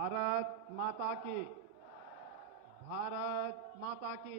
भारत माता की, भारत माता की,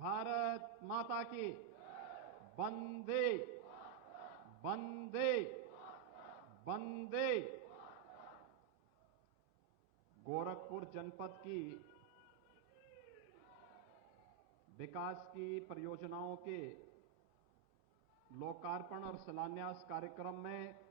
भारत माता की। वंदे वंदे वंदे। गोरखपुर जनपद की विकास की परियोजनाओं के लोकार्पण और शिलान्यास कार्यक्रम में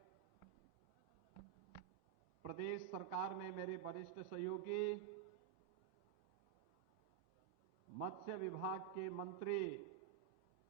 प्रदेश सरकार में मेरे वरिष्ठ सहयोगी मत्स्य विभाग के मंत्री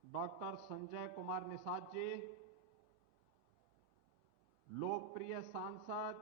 डॉक्टर संजय कुमार निषाद जी, लोकप्रिय सांसद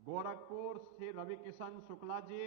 गोरखपुर श्री रविकिशन शुक्ला जी,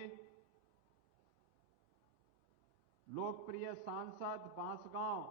लोकप्रिय सांसद बांसगांव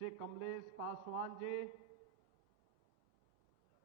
श्री कमलेश पासवान जी,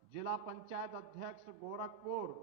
जिला पंचायत अध्यक्ष गोरखपुर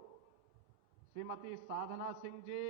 श्रीमती साधना सिंह जी,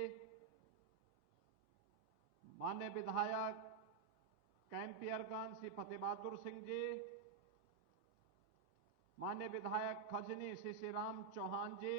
माननीय विधायक कैंपियरगंज श्री फतेह बहादुर सिंह जी, माननीय विधायक खजनी श्री श्रीराम चौहान जी,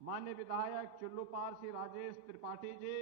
माननीय विधायक चुल्लूपार श्री राजेश त्रिपाठी जी,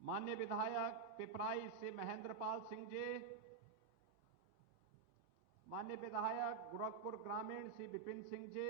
माननीय विधायक पिपराई श्री महेंद्रपाल सिंह जी, माननीय विधायक गोरखपुर ग्रामीण श्री विपिन सिंह जी,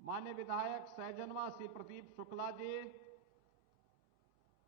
माननीय विधायक सहजनवा श्री प्रदीप शुक्ला जी,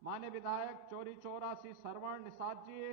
माननीय विधायक चौरी चौरा श्री श्रवण निषाद जी,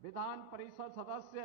विधान परिषद सदस्य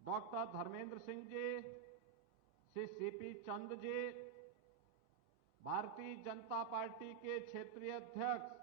doctor Dharmendra Singh ji, Shri CP Chand ji, Bharatiya Janata party के क्षेत्रीय अध्यक्ष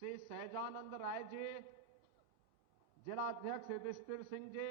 श्री सहजानंद राय जी, जिला अध्यक्ष युधिष्ठिर सिंह जी,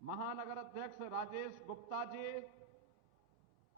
महानगर अध्यक्ष राजेश गुप्ता जी,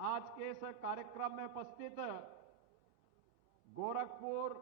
आज के इस कार्यक्रम में उपस्थित गोरखपुर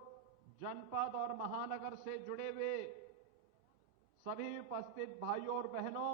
जनपद और महानगर से जुड़े हुए सभी उपस्थित भाइयों और बहनों,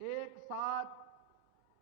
एक साथ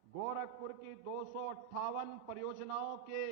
गोरखपुर की 258 परियोजनाओं के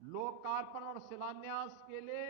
लोकार्पण और शिलान्यास के लिए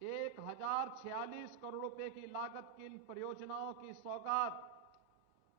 1046 करोड़ रुपए की लागत की इन परियोजनाओं की सौगात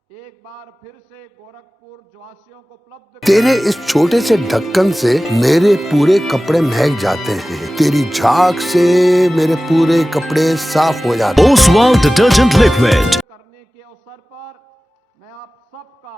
एक बार फिर से गोरखपुर वासियों को उपलब्ध। तेरे इस छोटे से ढक्कन से मेरे पूरे कपड़े महक जाते हैं। तेरी झाग से मेरे पूरे कपड़े साफ हो जाते हैं। ओसवाल डिटर्जेंट लिक्विड करने के अवसर पर मैं आप सबका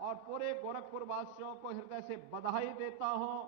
और पूरे गोरखपुर वासियों को हृदय से बधाई देता हूं।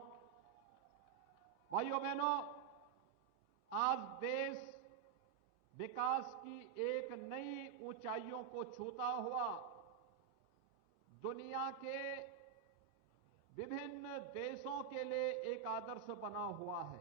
भाइयों बहनों, आज देश विकास की एक नई ऊंचाइयों को छूता हुआ दुनिया के विभिन्न देशों के लिए एक आदर्श बना हुआ है।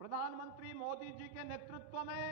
प्रधानमंत्री मोदी जी के नेतृत्व में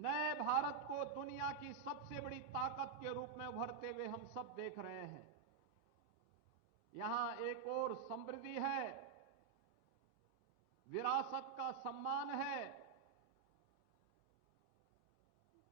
नए भारत को दुनिया की सबसे बड़ी ताकत के रूप में उभरते हुए हम सब देख रहे हैं। यहां एक और समृद्धि है, विरासत का सम्मान है,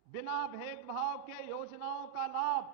बिना भेदभाव के योजनाओं का लाभ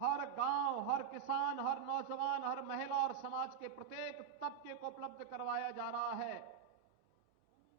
हर गांव, हर किसान, हर नौजवान, हर महिला और समाज के प्रत्येक तबके को उपलब्ध करवाया जा रहा है।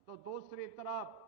तो दूसरी तरफ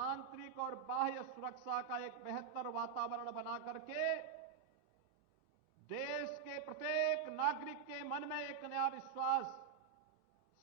आंतरिक और बाह्य सुरक्षा का एक बेहतर वातावरण बना करके देश के प्रत्येक नागरिक के मन में एक नया विश्वास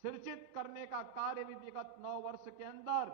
सृजित करने का कार्य भी विगत 9 वर्ष के अंदर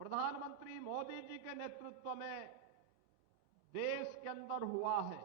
प्रधानमंत्री मोदी जी के नेतृत्व में देश के अंदर हुआ है।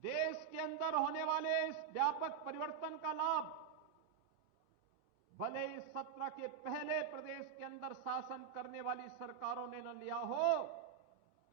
देश के अंदर होने वाले इस व्यापक परिवर्तन का लाभ भले ही 17 के पहले प्रदेश के अंदर शासन करने वाली सरकारों ने न लिया हो,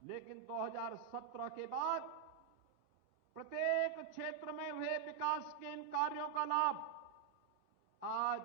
लेकिन 2017 के बाद प्रत्येक क्षेत्र में हुए विकास के इन कार्यों का लाभ आज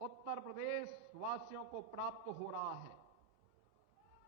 उत्तर प्रदेश वासियों को प्राप्त हो रहा है।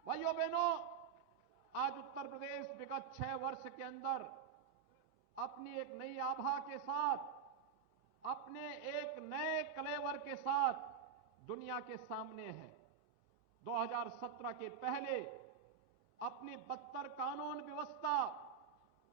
भाइयों बहनों, आज उत्तर प्रदेश विगत 6 वर्ष के अंदर अपनी एक नई आभा के साथ, अपने एक नए कलेवर के साथ दुनिया के सामने है। 2017 के पहले अपनी बदतर कानून व्यवस्था,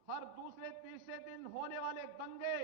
हर दूसरे तीसरे दिन होने वाले दंगे,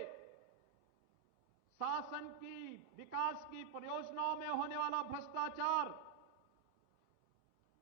शासन की विकास की परियोजनाओं में होने वाला भ्रष्टाचार,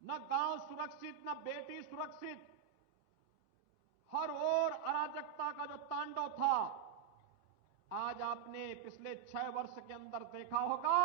न गांव सुरक्षित, न बेटी सुरक्षित, हर ओर अराजकता का जो तांडव था, आज आपने पिछले 6 वर्ष के अंदर देखा होगा।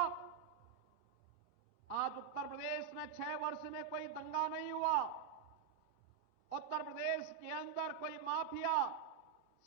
आज उत्तर प्रदेश में 6 वर्ष में कोई दंगा नहीं हुआ। उत्तर प्रदेश के अंदर कोई माफिया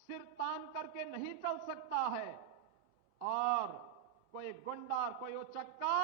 सिर तान करके नहीं चल सकता है और कोई गुंडा, कोई उचक्का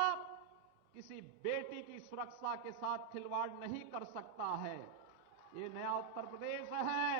किसी बेटी की सुरक्षा के साथ खिलवाड़ नहीं कर सकता है। ये नया उत्तर प्रदेश है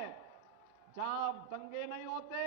जहां दंगे नहीं होते।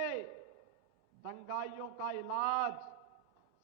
दंगाइयों का इलाज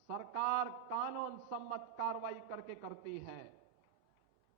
सरकार कानून सम्मत कार्रवाई करके करती है।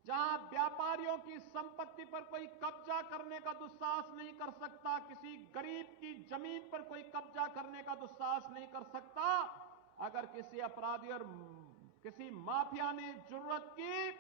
जहां व्यापारियों की संपत्ति पर कोई कब्जा करने का दुस्साहस नहीं कर सकता, किसी गरीब की जमीन पर कोई कब्जा करने का दुस्साहस नहीं कर सकता। अगर किसी अपराधी और किसी माफिया ने जरूरत की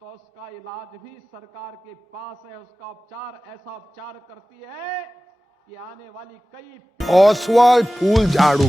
तो उसका इलाज भी सरकार के पास है। उसका उपचार ऐसा उपचार करती है कि आने वाली कई ओसवाल फूल झाड़ू,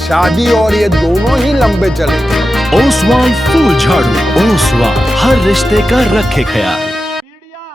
शादी और ये दोनों ही लंबे चलेंगे। ओसवाल फूल झाड़ू, ओसवाल हर रिश्ते का रखे ख्याल। पीढ़ियां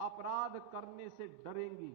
अपराध करने से डरेंगी।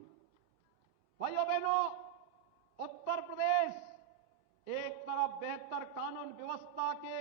भाइयों बहनों, उत्तर प्रदेश एक तरफ बेहतर कानून व्यवस्था के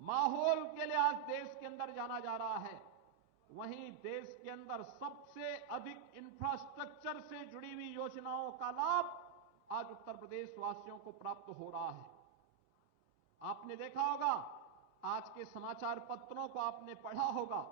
माहौल के लिए आज देश के अंदर जाना जा रहा है, वहीं देश के अंदर सबसे अधिक इंफ्रास्ट्रक्चर से जुड़ी हुई योजनाओं का लाभ आज उत्तर प्रदेश वासियों को प्राप्त हो रहा है। आपने देखा होगा, आज के समाचार पत्रों को आपने पढ़ा होगा।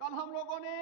कल हम लोगों ने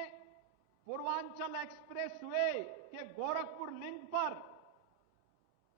पूर्वांचल एक्सप्रेसवे के गोरखपुर लिंक पर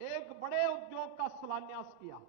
एक बड़े उद्योग का शिलान्यास किया।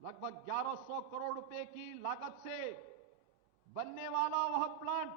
लगभग 1100 करोड़ रुपए की लागत से बनने वाला वह प्लांट,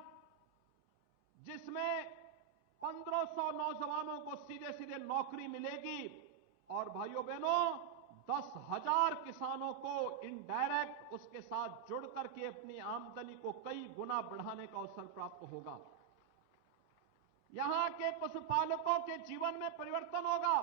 जिसमें 1500 नौजवानों को सीधे सीधे नौकरी मिलेगी और भाइयों बहनों 10,000 किसानों को इनडायरेक्ट उसके साथ जुड़ करके अपनी आमदनी को कई गुना बढ़ाने का अवसर प्राप्त होगा। यहां के पशुपालकों के जीवन में परिवर्तन होगा।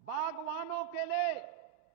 बागवानों के लिए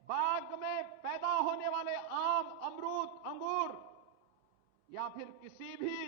बाग में पैदा होने वाले आम, अमरूद, अंगूर या फिर किसी भी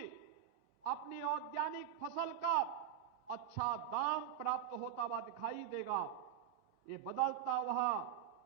अपनी औद्यानिक फसल का अच्छा दाम प्राप्त होता हुआ दिखाई देगा। ये बदलता हुआ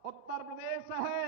उत्तर प्रदेश है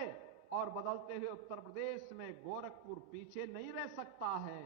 और बदलते हुए उत्तर प्रदेश में गोरखपुर पीछे नहीं रह सकता है।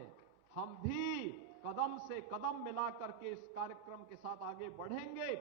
हम भी कदम से कदम मिला करके इस कार्यक्रम के साथ आगे बढ़ेंगे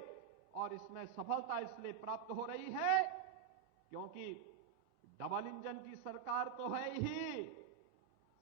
और इसमें सफलता इसलिए प्राप्त हो रही है क्योंकि डबल इंजन की सरकार तो है ही,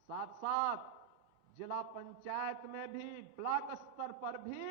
साथ साथ जिला पंचायत में भी, ब्लॉक स्तर पर भी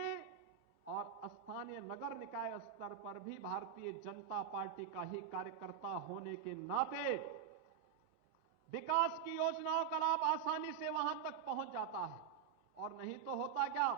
और स्थानीय नगर निकाय स्तर पर भी भारतीय जनता पार्टी का ही कार्यकर्ता होने के नाते विकास की योजनाओं का लाभ आसानी से वहां तक पहुंच जाता है। और नहीं तो होता क्या,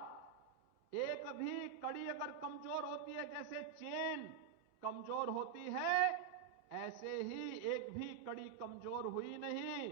एक भी कड़ी अगर कमजोर होती है, जैसे चेन कमजोर होती है, ऐसे ही एक भी कड़ी कमजोर हुई नहीं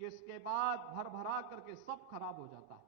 कि इसके बाद भरभरा करके सब खराब हो जाता है।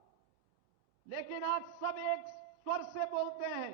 लेकिन आज सब एक स्वर से बोलते हैं,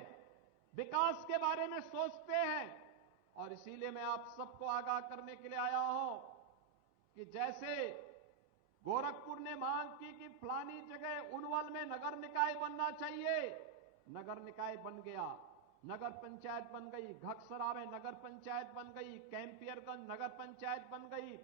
विकास के बारे में सोचते हैं और इसीलिए मैं आप सबको आगाह करने के लिए आया हूं कि जैसे गोरखपुर ने मांग की कि फलानी जगह उनवल में नगर निकाय बनना चाहिए, नगर निकाय बन गया, नगर पंचायत बन गई, घकसरा में नगर पंचायत बन गई, कैंपियरगंज नगर पंचायत बन गई,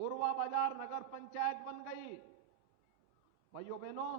उरवा बाजार नगर पंचायत बन गई। भाइयों बहनों,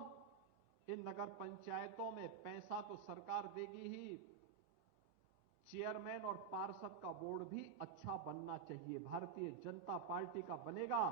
इन नगर पंचायतों में पैसा तो सरकार देगी ही, चेयरमैन और पार्षद का बोर्ड भी अच्छा बनना चाहिए। भारतीय जनता पार्टी का बनेगा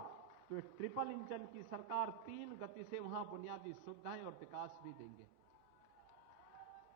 तो ट्रिपल इंजन की सरकार 3 गति से वहां बुनियादी सुविधाएं और विकास भी देंगे।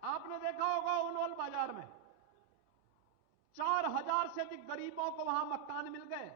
आपने देखा होगा उनवल बाजार में 4000 से अधिक गरीबों को वहां मकान मिल गए।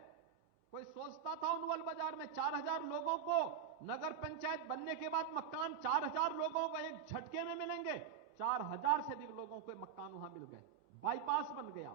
कोई सोचता था उनवल बाजार में 4000 लोगों को नगर पंचायत बनने के बाद मकान 4000 लोगों को एक झटके में मिलेंगे? 4000 से अधिक लोगों को मकान वहां मिल गए। बाईपास बन गया,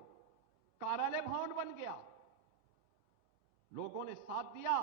कार्यालय भवन बन गया। लोगों ने साथ दिया,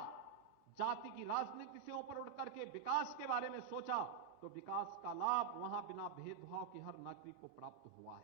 जाति की राजनीति से ऊपर उठ करके विकास के बारे में सोचा तो विकास का लाभ वहां बिना भेदभाव के हर नागरिक को प्राप्त हुआ है।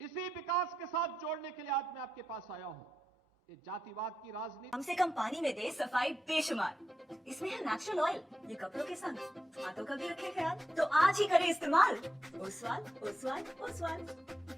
इसी विकास के साथ जोड़ने के लिए आज मैं आपके पास आया हूं। ये जातिवाद की राजनीति कम से कम पानी में दे सफाई बेशुमार। इसमें है नेचुरल ऑयल। ये कपड़ों के संग हाथों का भी रखे ख्याल। तो आज ही करें इस्तेमाल ओसवाल ओसवाल ओसवाल।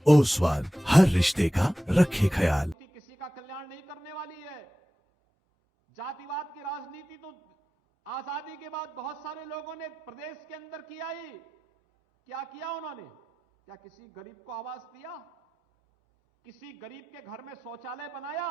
ओसवाल हर रिश्ते का रखे ख्याल। किसी का कल्याण नहीं करने वाली है। जातिवाद की राजनीति तो आजादी के बाद बहुत सारे लोगों ने प्रदेश के अंदर किया ही। क्या किया उन्होंने? क्या किसी गरीब को आवास दिया? किसी गरीब के घर में शौचालय बनाया?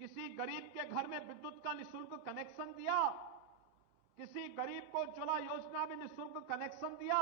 किसी गरीब के घर में विद्युत का निःशुल्क कनेक्शन दिया? किसी गरीब को उज्ज्वला योजना में निःशुल्क कनेक्शन दिया?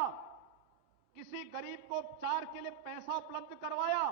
किसी गरीब को उपचार के लिए पैसा उपलब्ध करवाया?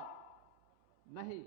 नहीं।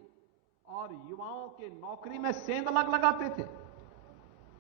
और युवाओं के नौकरी में सेंध लगाते थे।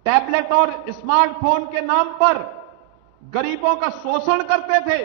टैबलेट और स्मार्टफोन के नाम पर गरीबों का शोषण करते थे।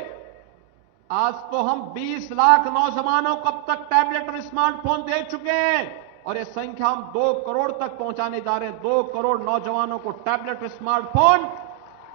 आज तो हम 20 लाख नौजवानों को अब तक टैबलेट और स्मार्टफोन दे चुके हैं और ये संख्या हम 2 करोड़ तक पहुंचाने जा रहे हैं। 2 करोड़ नौजवानों को टैबलेट और स्मार्टफोन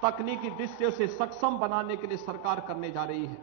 तकनीकी दृष्टि से सक्षम बनाने के लिए सरकार करने जा रही है।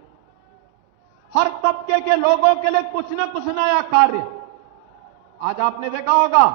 हर तबके के लोगों के लिए कुछ न कुछ नया कार्य। आज आपने देखा होगा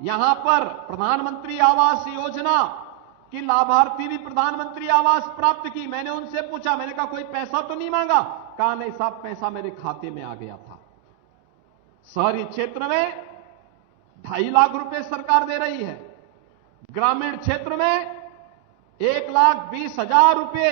यहां पर प्रधानमंत्री आवास योजना की लाभार्थी भी प्रधानमंत्री आवास प्राप्त की। मैंने उनसे पूछा, मैंने कहा कोई पैसा तो नहीं मांगा? कहा नहीं साहब, पैसा मेरे खाते में आ गया था। शहरी क्षेत्र में 2.5 लाख रुपए सरकार दे रही है। ग्रामीण क्षेत्र में 1,20,000 रुपए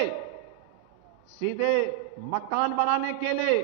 सीधे मकान बनाने के लिए,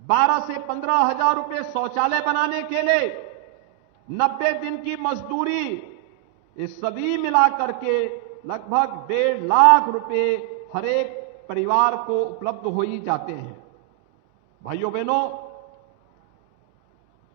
12 से 15,000 रुपए शौचालय बनाने के लिए, 90 दिन की मजदूरी, ये सभी मिलाकर के लगभग 1.5 लाख रुपए हर एक परिवार को उपलब्ध हो ही जाते हैं। भाइयों बहनों,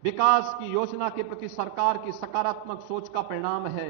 विकास की योजना के प्रति सरकार की सकारात्मक सोच का परिणाम है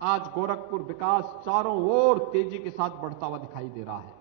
आज गोरखपुर विकास चारों ओर तेजी के साथ बढ़ता हुआ दिखाई दे रहा है।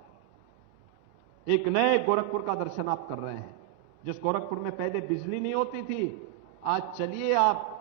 एक नए गोरखपुर का दर्शन आप कर रहे हैं। जिस गोरखपुर में पहले बिजली नहीं होती थी, आज चलिए आप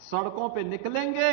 सड़कों पे निकलेंगे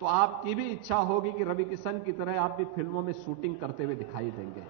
तो आपकी भी इच्छा होगी कि रवि किशन की तरह आप भी फिल्मों में शूटिंग करते हुए दिखाई देंगे।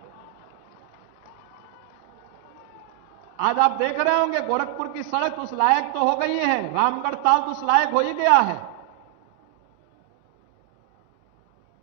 आज आप देख रहे होंगे गोरखपुर की सड़क उस लायक तो हो गई है, रामगढ़ ताल तो उस लायक हो ही गया है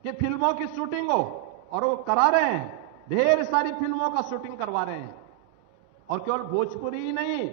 कि फिल्मों की शूटिंग हो, और वो करा रहे हैं। ढेर सारी फिल्मों का शूटिंग करवा रहे हैं। और केवल भोजपुरी ही नहीं,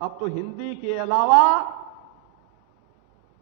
अब तो हिंदी के अलावा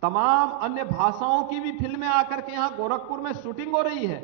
तमाम अन्य भाषाओं की भी फिल्में आकर के यहां गोरखपुर में शूटिंग हो रही है।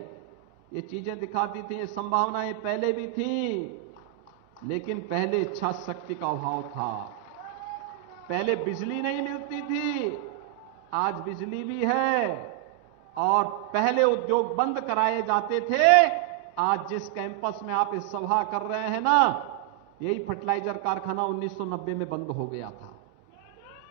ये चीजें दिखाती थी, ये संभावनाएं पहले भी थी, लेकिन पहले इच्छा शक्ति का अभाव था। पहले बिजली नहीं मिलती थी, आज बिजली भी है। और पहले उद्योग बंद कराए जाते थे, आज जिस कैंपस में आप इस सभा कर रहे हैं ना, यही फर्टिलाइजर कारखाना 1990 में बंद हो गया था।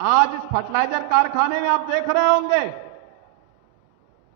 आज इस फर्टिलाइजर कारखाने में आप देख रहे होंगे,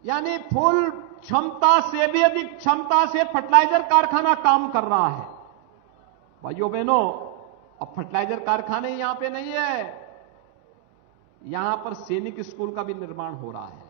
यानी फुल क्षमता से भी अधिक क्षमता से फर्टिलाइजर कारखाना काम कर रहा है। भाइयों बहनों, अब फर्टिलाइजर कारखाने यहां पे नहीं है, यहां पर सैनिक स्कूल का भी निर्माण हो रहा है।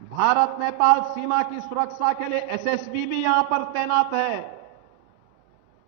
भारत नेपाल सीमा की सुरक्षा के लिए एसएसबी भी यहां पर तैनात है।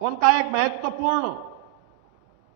उनका एक महत्वपूर्ण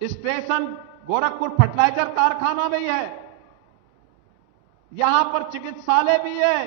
स्टेशन गोरखपुर फर्टिलाइजर कारखाना भी है। यहां पर चिकित्सालय भी है।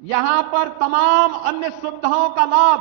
यहां पर तमाम अन्य सुविधाओं का लाभ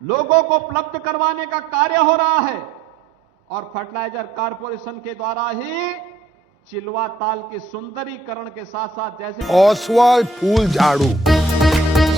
लोगों को उपलब्ध करवाने का कार्य हो रहा है। और फर्टिलाइजर कारपोरेशन के द्वारा ही चिलवा ताल के सुंदरीकरण के साथ साथ जैसे ओसवाल फूल झाड़ू,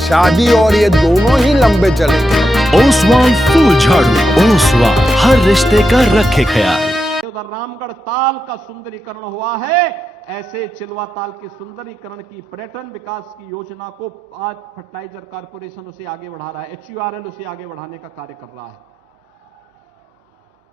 शादी और ये दोनों ही लंबे चलेंगे। ओसवाल फूल झाड़ू, ओसवाल हर रिश्ते का रखे ख्याल। उधर रामगढ़ ताल का सुंदरीकरण हुआ है, ऐसे चिलवा ताल के सुंदरीकरण की पर्यटन विकास की योजना को आज फर्टिलाइजर कारपोरेशन उसे आगे बढ़ा रहा है। HURL उसे आगे बढ़ाने का कार्य कर रहा है।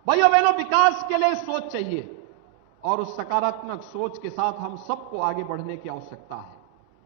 भाइयों बहनों, विकास के लिए सोच चाहिए और उस सकारात्मक सोच के साथ हम सबको आगे बढ़ने की आवश्यकता है।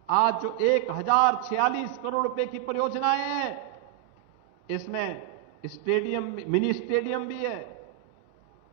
आज जो 1046 करोड़ रुपए की परियोजनाएं हैं, इसमें स्टेडियम, मिनी स्टेडियम भी है,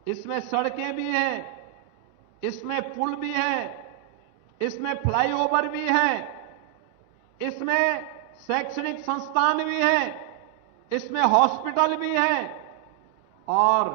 इसमें सड़कें भी हैं, इसमें पुल भी है, इसमें फ्लाईओवर भी है, इसमें शैक्षणिक संस्थान भी हैं, इसमें हॉस्पिटल भी हैं और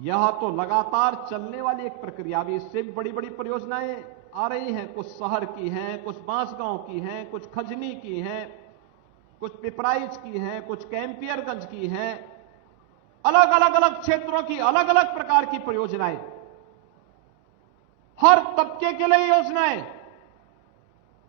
यह तो लगातार चलने वाली एक प्रक्रिया भी, इससे भी बड़ी बड़ी परियोजनाएं आ रही हैं। कुछ शहर की हैं, कुछ बांसगांव की हैं, कुछ खजनी की हैं, कुछ पिपराइच की हैं, कुछ कैंपियरगंज की हैं। अलग अलग क्षेत्रों की अलग अलग प्रकार की परियोजनाएं, हर तबके के लिए योजनाएं।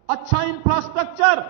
अच्छा इंफ्रास्ट्रक्चर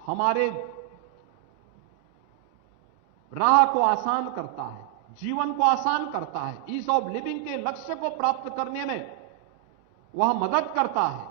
हमारे राह को आसान करता है, जीवन को आसान करता है, ईज ऑफ लिविंग के लक्ष्य को प्राप्त करने में वह मदद करता है।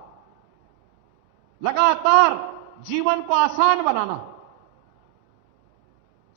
लगातार जीवन को आसान बनाना,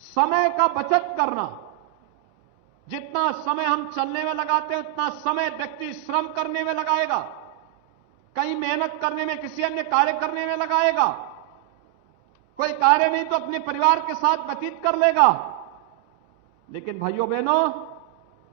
समय का बचत करना। जितना समय हम चलने में लगाते हैं उतना समय व्यक्ति श्रम करने में लगाएगा, कहीं मेहनत करने में, किसी अन्य कार्य करने में लगाएगा। कोई कार्य नहीं तो अपने परिवार के साथ व्यतीत कर लेगा। लेकिन भाइयों बहनों,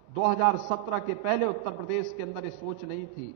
2017 के पहले उत्तर प्रदेश के अंदर ये सोच नहीं थी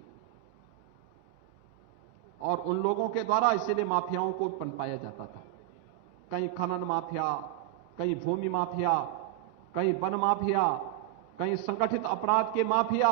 और उन लोगों के द्वारा इसीलिए माफियाओं को पनपाया जाता था। कहीं खनन माफिया, कहीं भूमि माफिया, कहीं वन माफिया, कहीं संगठित अपराध के माफिया,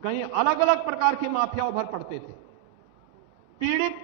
कहीं अलग अलग प्रकार के माफिया उभर पड़ते थे। पीड़ित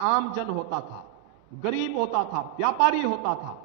आम जन होता था, गरीब होता था, व्यापारी होता था।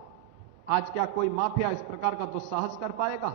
आज क्या कोई माफिया इस प्रकार का दुस्साहस कर पाएगा?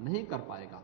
नहीं कर पाएगा।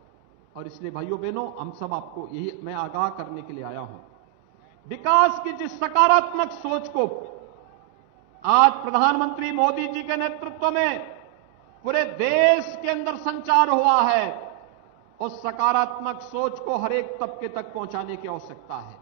और इसलिए भाइयों बहनों, हम सब आपको यही मैं आगाह करने के लिए आया हूं। विकास की जिस सकारात्मक सोच को आज प्रधानमंत्री मोदी जी के नेतृत्व में पूरे देश के अंदर संचार हुआ है, उस सकारात्मक सोच को हर एक तबके तक पहुंचाने की आवश्यकता है।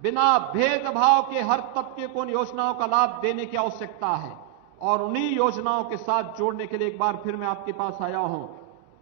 बिना भेदभाव के हर तबके को उन योजनाओं का लाभ देने की आवश्यकता है और उन्हीं योजनाओं के साथ जोड़ने के लिए एक बार फिर मैं आपके पास आया हूं।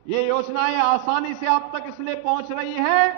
ये योजनाएं आसानी से आप तक इसलिए पहुंच रही है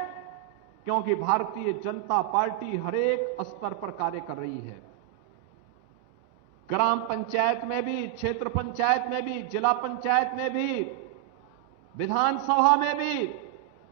क्योंकि भारतीय जनता पार्टी हर एक स्तर पर कार्य कर रही है। ग्राम पंचायत में भी, क्षेत्र पंचायत में भी, जिला पंचायत में भी, विधानसभा में भी।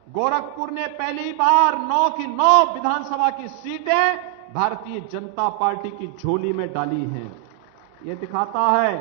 गोरखपुर ने पहली बार 9 की 9 विधानसभा की सीटें भारतीय जनता पार्टी की झोली में डाली हैं। यह दिखाता है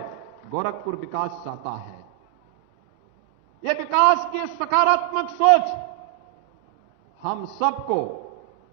गोरखपुर विकास चाहता है। यह विकास की सकारात्मक सोच हम सबको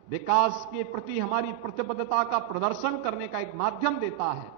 विकास के प्रति हमारी प्रतिबद्धता का प्रदर्शन करने का एक माध्यम देता है।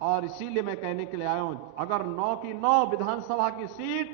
और इसीलिए मैं कहने के लिए आया हूं, अगर 9 की 9 विधानसभा की सीट,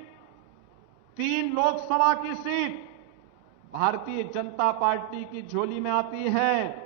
3 लोकसभा की सीट भारतीय जनता पार्टी की झोली में आती है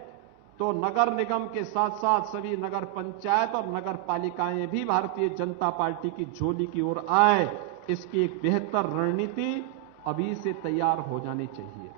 तो नगर निगम के साथ साथ सभी नगर पंचायत और नगर पालिकाएं भी भारतीय जनता पार्टी की झोली की ओर आए, इसकी एक बेहतर रणनीति अभी से तैयार हो जानी चाहिए।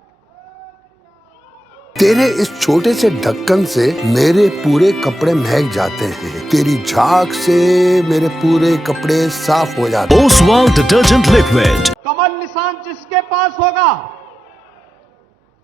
तेरे इस छोटे से ढक्कन से मेरे पूरे कपड़े महक जाते हैं। तेरी झाग से मेरे पूरे कपड़े साफ हो जाते हैं। Oswal detergent liquid. कमल निशान जिसके पास होगा,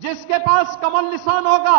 जिसके पास कमल निशान होगा,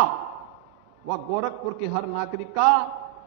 वह गोरखपुर के हर नागरिक का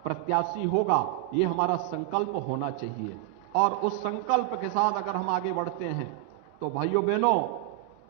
प्रत्याशी होगा। यह हमारा संकल्प होना चाहिए और उस संकल्प के साथ अगर हम आगे बढ़ते हैं तो भाइयों बहनों,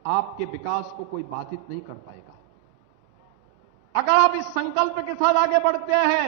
आपके विकास को कोई बाधित नहीं कर पाएगा। अगर आप इस संकल्प के साथ आगे बढ़ते हैं,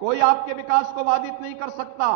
कोई आपके विकास को बाधित नहीं कर सकता।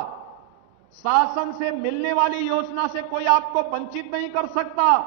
शासन से मिलने वाली योजना से कोई आपको वंचित नहीं कर सकता।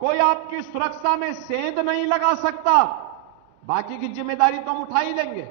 कोई आपकी सुरक्षा में सेंध नहीं लगा सकता। बाकी की जिम्मेदारी तो हम उठा ही लेंगे।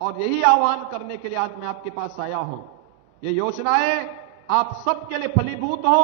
और यही आह्वान करने के लिए आज मैं आपके पास आया हूं। ये योजनाएं आप सबके लिए फलीभूत हो,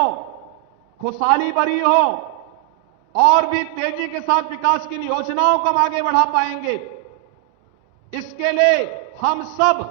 खुशहाली भरी हो और भी तेजी के साथ विकास की योजनाओं को हम आगे बढ़ा पाएंगे। इसके लिए हम सब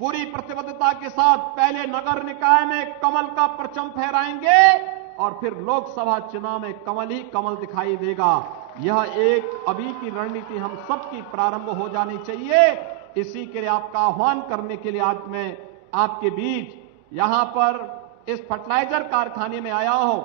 पूरी प्रतिबद्धता के साथ पहले नगर निकाय में कमल का परचम फहराएंगे और फिर लोकसभा चुनाव में कमल ही कमल दिखाई देगा। यह एक अभी की रणनीति हम सबकी प्रारंभ हो जानी चाहिए। इसी के लिए आपका आह्वान करने के लिए आज मैं आपके बीच यहां पर इस फर्टिलाइजर कारखाने में आया हूं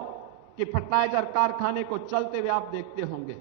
कि फर्टिलाइजर कारखाने को चलते हुए आप देखते होंगे।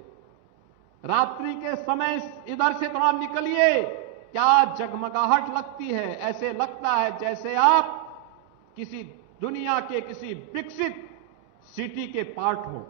रात्रि के समय इधर से थोड़ा निकलिए, क्या जगमगाहट लगती है। ऐसे लगता है जैसे आप किसी दुनिया के किसी विकसित सिटी के पार्ट हो।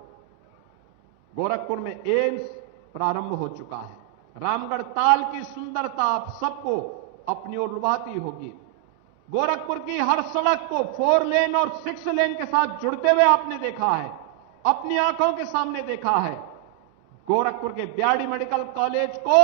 गोरखपुर में एम्स प्रारंभ हो चुका है, रामगढ़ ताल की सुंदरता आप सबको अपनी ओर लुभाती होगी। गोरखपुर की हर सड़क को 4 लेन और 6 लेन के साथ जुड़ते हुए आपने देखा है, अपनी आंखों के सामने देखा है। गोरखपुर के बीआरडी मेडिकल कॉलेज को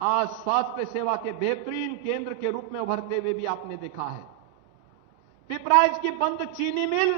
आज स्वास्थ्य सेवा के बेहतरीन केंद्र के रूप में उभरते हुए भी आपने देखा है। पिपराइच की बंद चीनी मिल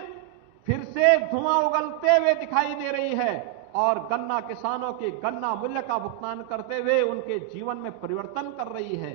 फिर से धुआं उगलते हुए दिखाई दे रही है और गन्ना किसानों के गन्ना मूल्य का भुगतान करते हुए उनके जीवन में परिवर्तन कर रही है।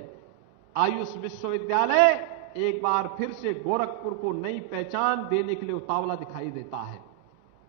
आयुष विश्वविद्यालय एक बार फिर से गोरखपुर को नई पहचान देने के लिए उतावला दिखाई देता है।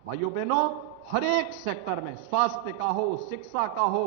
भाइयों बहनों, हर एक सेक्टर में, स्वास्थ्य का हो, शिक्षा का हो,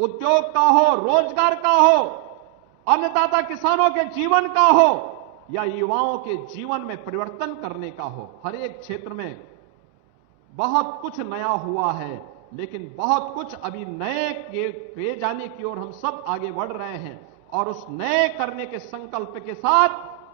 उद्योग का हो, रोजगार का हो, अन्नदाता किसानों के जीवन का हो या युवाओं के जीवन में परिवर्तन करने का हो, हर एक क्षेत्र में बहुत कुछ नया हुआ है, लेकिन बहुत कुछ अभी नए किए जाने की ओर हम सब आगे बढ़ रहे हैं और उस नए करने के संकल्प के साथ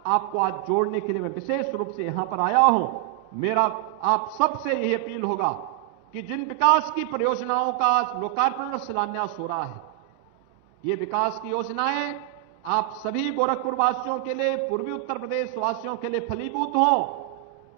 आपको आज जोड़ने के लिए मैं विशेष रूप से यहां पर आया हूं। मेरा आप सबसे यही अपील होगा कि जिन विकास की परियोजनाओं का लोकार्पण और शिलान्यास हो रहा है, ये विकास की योजनाएं आप सभी गोरखपुर वासियों के लिए, पूर्वी उत्तर प्रदेश वासियों के लिए फलीभूत हों,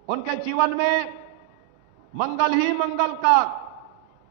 उनके जीवन में मंगल ही मंगल का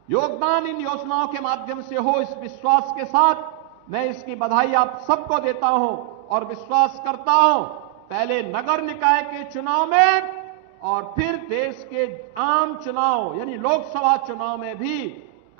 योगदान इन योजनाओं के माध्यम से हो, इस विश्वास के साथ मैं इसकी बधाई आप सबको देता हूं और विश्वास करता हूं पहले नगर निकाय के चुनाव में और फिर देश के आम चुनाव यानी लोकसभा चुनाव में भी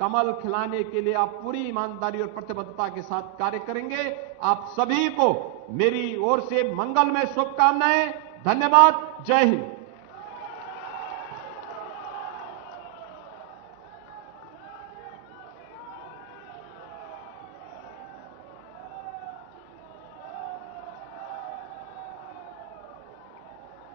कमल खिलाने के लिए आप पूरी ईमानदारी और प्रतिबद्धता के साथ कार्य करेंगे। आप सभी को मेरी ओर से मंगलमय शुभकामनाएं। धन्यवाद। जय हिंद।